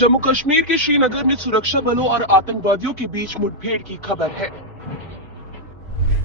जम्मू कश्मीर के श्रीनगर में सुरक्षा बलों और आतंकवादियों के बीच मुठभेड़ की खबर है।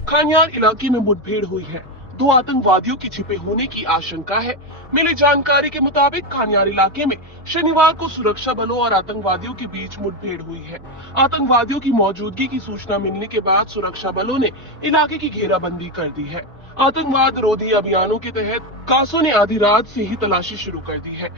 खानियार इलाके में मुठभेड़ हुई है। दो आतंकवादियों के छिपे होने की आशंका है। मिली जानकारी के मुताबिक खानियार इलाके में शनिवार को सुरक्षा बलों और आतंकवादियों के बीच मुठभेड़ हुई है। आतंकवादियों की मौजूदगी की सूचना मिलने के बाद सुरक्षा बलों ने इलाके की घेराबंदी कर दी है। आतंकवाद रोधी अभियानों के तहत कासों ने आधी रात से ही तलाशी शुरू कर दी है।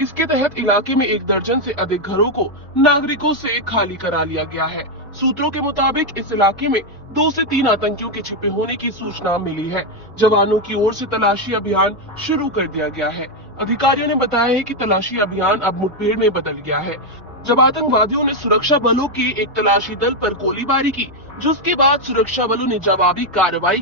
इसके तहत इलाके में 1 दर्जन से अधिक घरों को नागरिकों से खाली करा लिया गया है। सूत्रों के मुताबिक इस इलाके में 2 से 3 आतंकियों के छिपे होने की सूचना मिली है। जवानों की ओर से तलाशी अभियान शुरू कर दिया गया है। अधिकारियों ने बताया है कि तलाशी अभियान अब मुठभेड़ में बदल गया है। जब आतंकवादियों ने सुरक्षा बलों के एक तलाशी दल पर गोलीबारी की, जिसके बाद सुरक्षा बलों ने जवाबी कार्रवाई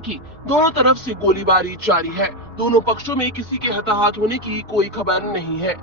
की। दोनों तरफ से गोलीबारी जारी है। दोनों पक्षों में किसी के हताहत होने की कोई खबर नहीं है।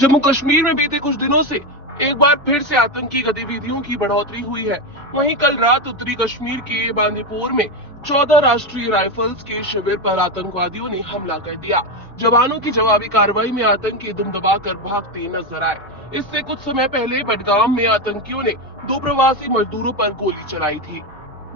जम्मू कश्मीर में बीते कुछ दिनों से एक बार फिर से आतंकी गतिविधियों की बढ़ोतरी हुई है। वहीं कल रात उत्तरी कश्मीर के बांदीपुर में 14 राष्ट्रीय राइफल्स के शिविर पर आतंकवादियों ने हमला कर दिया। जवानों की जवाबी कार्रवाई में आतंकी दुम दबाकर भागते नजर आए। इससे कुछ समय पहले बडगाम में आतंकियों ने 2 प्रवासी मजदूरों पर गोली चलाई थी,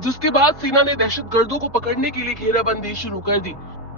जिसके बाद सेना ने दहशतगर्दों को पकड़ने के लिए घेराबंदी शुरू कर दी।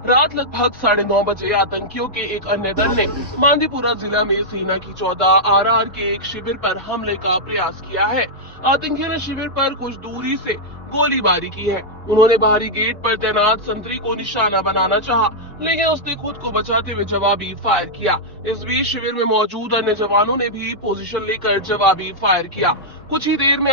रात लगभग 9:30 बजे आतंकियों के एक अन्य दल ने बांदीपुरा जिला में सेना की 14 आरआर के एक शिविर पर हमले का प्रयास किया है। आतंकियों ने शिविर पर कुछ दूरी से गोलीबारी की है। उन्होंने बाहरी गेट पर तैनात संतरी को निशाना बनाना चाहा, लेकिन उसने खुद को बचाते हुए जवाबी फायर किया। इस बीच शिविर में मौजूद अन्य जवानों ने भी पोजीशन लेकर जवाबी फायर किया। कुछ ही देर में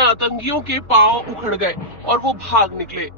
आतंकियों के पांव उखड़ गए और वो भाग निकले।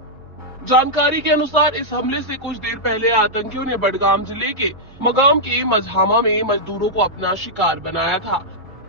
जानकारी के अनुसार इस हमले से कुछ देर पहले आतंकियों ने बडगाम जिले के मगाम के मजहामा में मजदूरों को अपना शिकार बनाया था।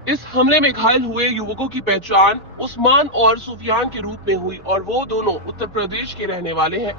इस हमले में घायल हुए युवकों की पहचान उस्मान और सुफियान के रूप में हुई और वो दोनों उत्तर प्रदेश के रहने वाले हैं।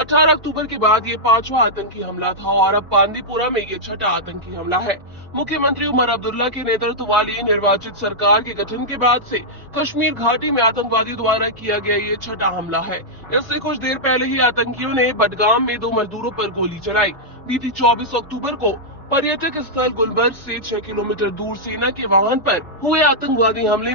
18 अक्टूबर के बाद ये 5वां आतंकी हमला था और अब बांदीपुरा में ये 6ठा आतंकी हमला है। मुख्यमंत्री उमर अब्दुल्ला के नेतृत्व वाली निर्वाचित सरकार के गठन के बाद से कश्मीर घाटी में आतंकवादियों द्वारा किया गया ये 6ठा हमला है। इससे कुछ देर पहले ही आतंकियों ने बडगाम में 2 मजदूरों पर गोली चलाई। बीती 24 अक्टूबर को पर्यटक स्थल गुलबर्ग से 6 किलोमीटर दूर सेना के वाहन पर हुए आतंकवादी हमले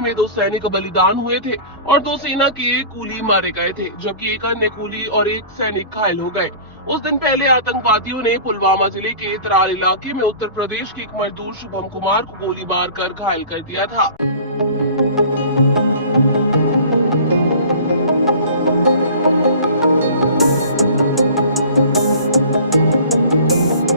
में 2 सैनिक बलिदान हुए थे और 2 सेना के कुली मारे गए थे, जबकि एक अन्य कुली और एक सैनिक घायल हो गए। उस दिन पहले आतंकवादियों ने पुलवामा जिले के त्राल इलाके में उत्तर प्रदेश के एक मजदूर शुभम कुमार को गोली मारकर घायल कर दिया था।